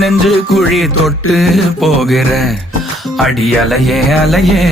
நெஞ்சு குழி தொட்டு போகிற அடி அலையே அலையே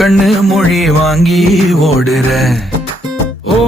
கண்ணு மொழி வாங்கி ஓடுற ஓ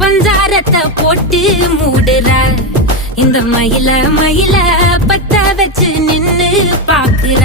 பஞ்சாரத்தை போட்டு மூடுற இந்த மயில மயில பத்த வச்சு நின்னு பாக்குற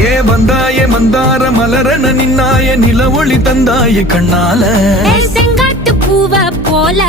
ஏ வந்தாய மந்தார மலரன நின்னாய நில ஒளி தந்தாய கண்ணால செங்காட்டு பூவ போல